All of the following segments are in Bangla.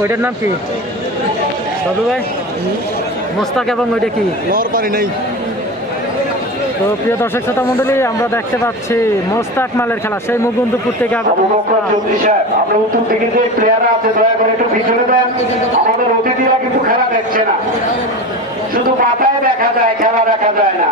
ওইটার নাম কি বাবু ভাই? মোস্তাক এবং ওইটা কি? লর পারি নাই। তো প্রিয় দর্শক শ্রোতা মন্ডলী, আমরা দেখতে পাচ্ছি মোস্তাক মালের খেলা, সেই মুকুন্দপুর থেকে আগত। আমরা উত্তর দিকে যে প্লেয়াররা আছে দয়া করে একটু পিছনে দেন। আমাদের অতিথিরা কিন্তু খেলা দেখছে না, শুধু মাথায় দেখা যায়, খেলা দেখা যায় না।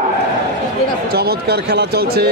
চমৎকার খেলা চলছে।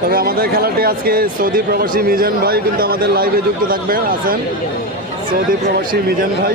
তবে আমাদের খেলাটি আজকে সৌদি প্রবাসী মিজান ভাই কিন্তু আমাদের লাইভে যুক্ত থাকবেন, আছেন সৌদি প্রবাসী মিজান ভাই,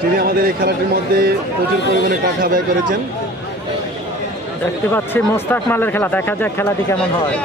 তিনি আমাদের এই খেলাটির মধ্যে প্রচুর পরিমাণে টাকা ব্যয় করেছেন। দেখতে পাচ্ছি মোস্তাক মালের খেলা, দেখা যাক খেলাটি কেমন হয়।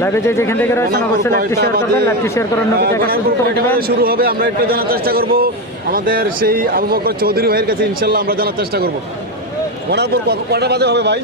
লাইভে যে যেখান থেকে রয়েছেন অবশ্যই লাইভটি শেয়ার করবেন, লাইভটি শেয়ার করার নতুন দেখার সুযোগ করে দেবেন। শুরু হবে, আমরা একটু জানার চেষ্টা করব আমাদের সেই আবু বকর চৌধুরী ভাইয়ের কাছে, ইনশাল্লাহ আমরা জানার চেষ্টা করব। গনারপুর কটা বাজে হবে ভাই?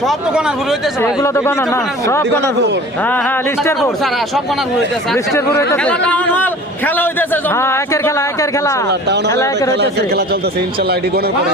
সব তো গনারপুর হইতেছে, এগুলো তো গনা না, সব গনারপুর। হ্যাঁ হ্যাঁ, লিস্টের বোর্ড, সব গনারপুর হইতেছে, লিস্টের বোর্ড হইতেছে। খেলা টাউন হল খেলা হইতেছে। হ্যাঁ, একের খেলা, একের খেলা, টাউন খেলা একের হইতেছে। খেলা চলতেছে, ইনশাল্লাহ আইডি গনারপুর।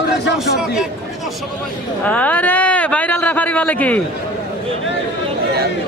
আরে ভাইরাল রেফারি বলে কি?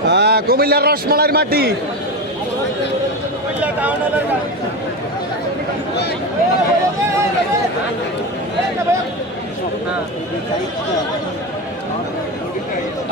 হ্যাঁ, কুমিল্লার রসমালাইর মাটি।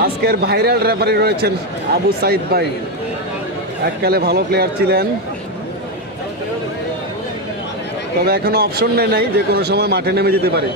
আজকের ভাইরাল রেফারি রয়েছেন আবু সাইদ ভাই, এককালে ভালো প্লেয়ার ছিলেন, তবে এখনো অপশন নেই, যে কোনো সময় মাঠে নেমে যেতে পারে।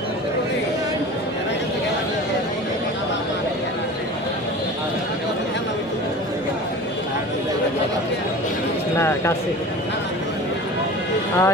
না কাছে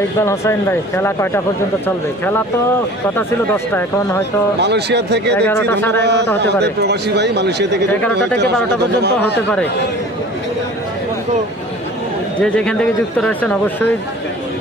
ইকবাল হোসেন ভাই, খেলা কয়টা পর্যন্ত চলবে? খেলা তো কথা ছিল 10টা, এখন হয়তো মালয়েশিয়া থেকে 11টা, 11:30 হতে পারে। প্রবাসী ভাই মালয়েশিয়া থেকে 11টা থেকে 12টা পর্যন্ত হতে পারে। যে যেখান থেকে যুক্ত রয়েছেন অবশ্যই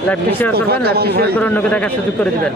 লাইভটি শেয়ার করবেন, লাইভটি শেয়ার করে অন্যকে দেখার সুযোগ করে দিবেন,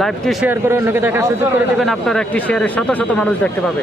লাইভটি শেয়ার করে অন্যকে দেখার সুযোগ করে দিবেন। আপনার একটি শেয়ারে শত শত মানুষ দেখতে পাবে।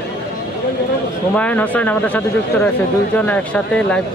হুমায়ুন হোসেন আমাদের সাথে যুক্ত রয়েছে, দুইজন একসাথে লাইভ।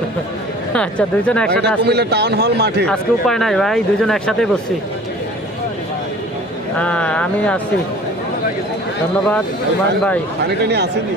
আচ্ছা, দুইজন একসাথে কুমিল্লা টাউন হল মাঠে। আজকে উপায় নাই ভাই, দুইজন একসাথেই বসছি। আমি আসছি, ধন্যবাদ হুমায়ুন ভাই। পানিটা নিয়ে আসেনি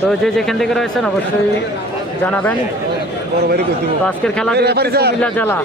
তো যে যেখান থেকে রয়েছেন অবশ্যই জানাবেন। বড় ভাইরে কই দিব। তো আজকের খেলা কুমিল্লা জেলা,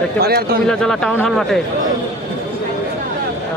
দেখতে পাচ্ছি কুমিল্লা জেলা টাউন হল মাঠে।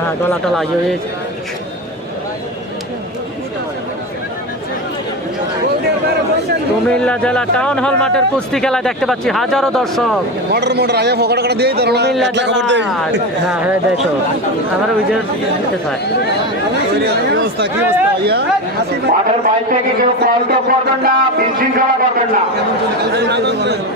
হ্যাঁ, গলা টলা কুমিল্লা জেলা টাউন হল মাঠের কুস্তি খেলা দেখতে পাচ্ছি, হাজারো দর্শক। কুমিল্লা জেলা, হ্যাঁ হ্যাঁ, দেখো আমার উইজের চায়। মাঠের বাইরে থেকে কেউ কলটা করবেন না, বিশৃঙ্খলা করবেন না,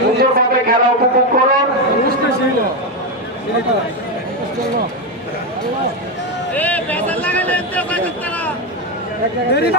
সুন্দরভাবে খেলা উপভোগ করুন।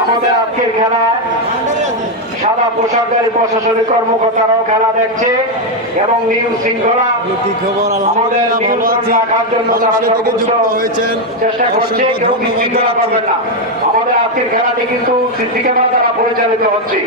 আমাদের আজকের খেলায় সাদা পোশাকের প্রশাসনিক কর্মকর্তারাও খেলা দেখছে এবং নিয়ম শৃঙ্খলা আমাদের নিয়ন্ত্রণ রাখার জন্য তারা সর্বোচ্চ চেষ্টা করছে। কেউ বিশৃঙ্খলা করবেন না। আমাদের আজকের খেলাটি কিন্তু সিসি ক্যামেরা দ্বারা পরিচালিত হচ্ছে,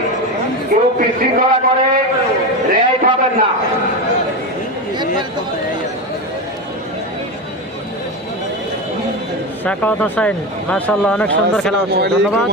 কেউ বিশৃঙ্খলা করে রেহাই পাবেন না। সাকাওয়াত হোসেন, মাশাআল্লাহ, অনেক সুন্দর খেলা হচ্ছে, ধন্যবাদ।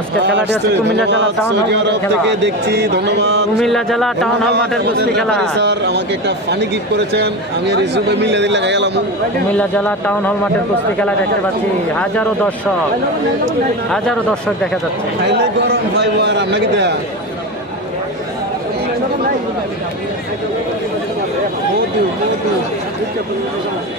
আজকে খেলাটি হচ্ছে কুমিল্লা জেলা টাউন হল থেকে দেখছি, ধন্যবাদ। কুমিল্লা জেলা টাউন হল মাঠের কুস্তি খেলা। স্যার আমাকে একটা ফানি গিফট করেছেন, আমি আর রিজু ভাই মিলে দিলে গেলাম। কুমিল্লা জেলা টাউন হল মাঠের কুস্তি খেলা দেখতে পাচ্ছি, হাজারো দর্শক, হাজারো দর্শক দেখা যাচ্ছে। গরম ভাই আর আপনাকে দেয়া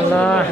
আল্লাহ,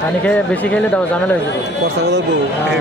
পানি খেয়ে বেশি খেলে দাও, ঝামেলা হয়ে যাবে।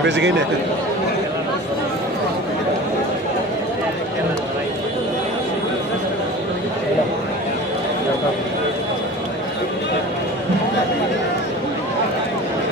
বেশি খাই না।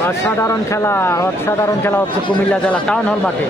অসাধারণ খেলা, অসাধারণ খেলা হচ্ছে কুমিল্লা জেলা টাউন হল মাঠে।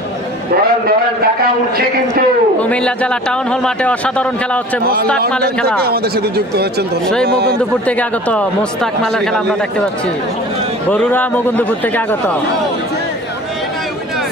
কুমিল্লা জেলা টাউন হল মাঠে অসাধারণ খেলা হচ্ছে, মোস্তাক মালের খেলা। আমাদের সাথে যুক্ত হচ্ছেন সেই মুকুন্দপুর থেকে আগত মোস্তাক মালের খেলা আমরা দেখতে পাচ্ছি। বরুড়া মুকুন্দপুর থেকে আগত,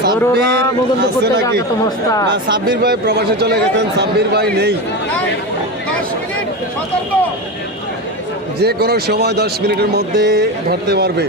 বরুড়া মুকুন্দপুর থেকে আগত মোস্তাক। সাব্বির ভাই প্রবাসে চলে গেছেন, সাব্বির ভাই নেই। যে কোনো সময় 10 মিনিটের মধ্যে ধরতে পারবে,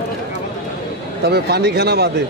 তবে পানিখানা বাদে।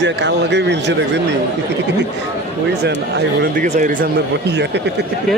যে কাল লগে মিলছে দেখছেন নি ওইছেন আইফোনের দিকে চাই রিসান পড়িয়া কে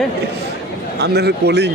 আপনার কলিং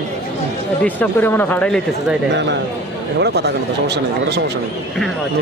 ডিস্টার্ব করে মনে ফাড়াই লইতেছে যাই দেয় না না ওটা কথা কেন সমস্যা নেই, ওটা সমস্যা নেই।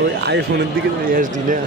ওই আইফোনের দিকে এসডি না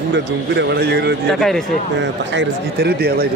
পুরো জুম করে ওটা ইয়ে করে দিয়ে তাকাই রয়েছে। তাকাই রয়েছে গিটারে দেওয়া যায়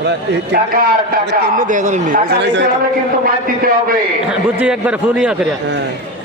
ওরা টাকার টাকা কেমনে দেওয়া জানেননি টাকা দিতে হলে কিন্তু মাছ দিতে হবে। বুদ্ধি একবার ফুল ইয়া করিয়া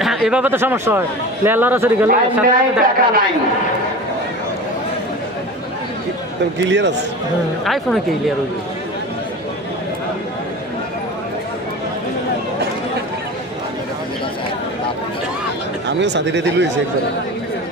হ্যাঁ এভাবে তো সমস্যা হয় লেলারা চুরি গেল লাইন নাই, টাকা নাই। তোর ক্লিয়ার আছে আইফোনে কি ক্লিয়ার হইবে আমিও সাথীরে দিল হয়েছে একবার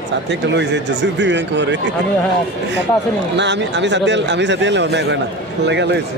সাথে একটা লইছে যদি ব্যাংক করে আমি হ্যাঁ কথা আছে নি না আমি সাথে এলাম না করে না লেগা লইছে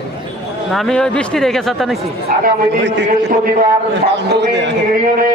না আমি ওই বৃষ্টি দেখে ছাতা নিছি আগামী দিন বৃহস্পতিবার বাস্তবিক ইউনিয়নে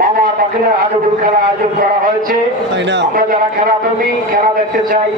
মামার বাকিনার হাডুডুর খেলা আয়োজন করা হয়েছে। তাই না? আমরা যারা খেলা প্রেমী খেলা দেখতে চাই,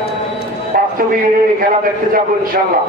বাস্তবিক ইউনিয়নে খেলা দেখতে যাবো ইনশাল্লাহ।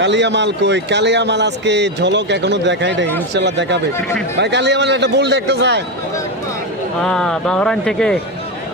কালিয়া মাল কই কালিয়া মাল আজকে ঝলক এখনো দেখাই নাই, ইনশাল্লাহ দেখাবে। ভাই কালিয়া মাল একটা বল দেখতে চায় হ্যাঁ বাহরাইন থেকে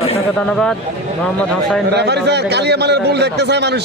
অসংখ্য ধন্যবাদ মোহাম্মদ হোসাইন ভাই, রেফারি স্যার বাহরাইন থেকে কালিয়া মালের বল দেখতে চায় মানুষ।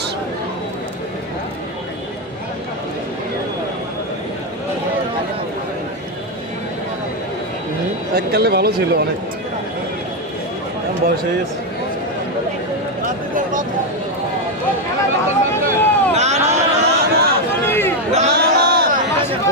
এককালে ভালো ছিল অনেক, বয়স হয়ে গেছে।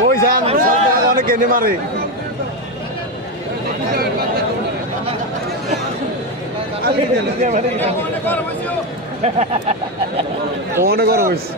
ওই যান অনেক এনে মারে অনেক গরম হয়েছে।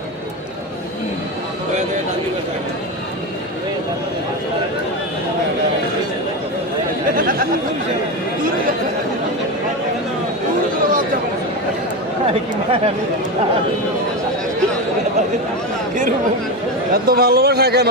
এত ভালোবাসা কেন?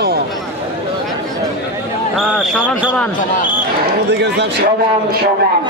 সমান সমান আমাদের সমান সমান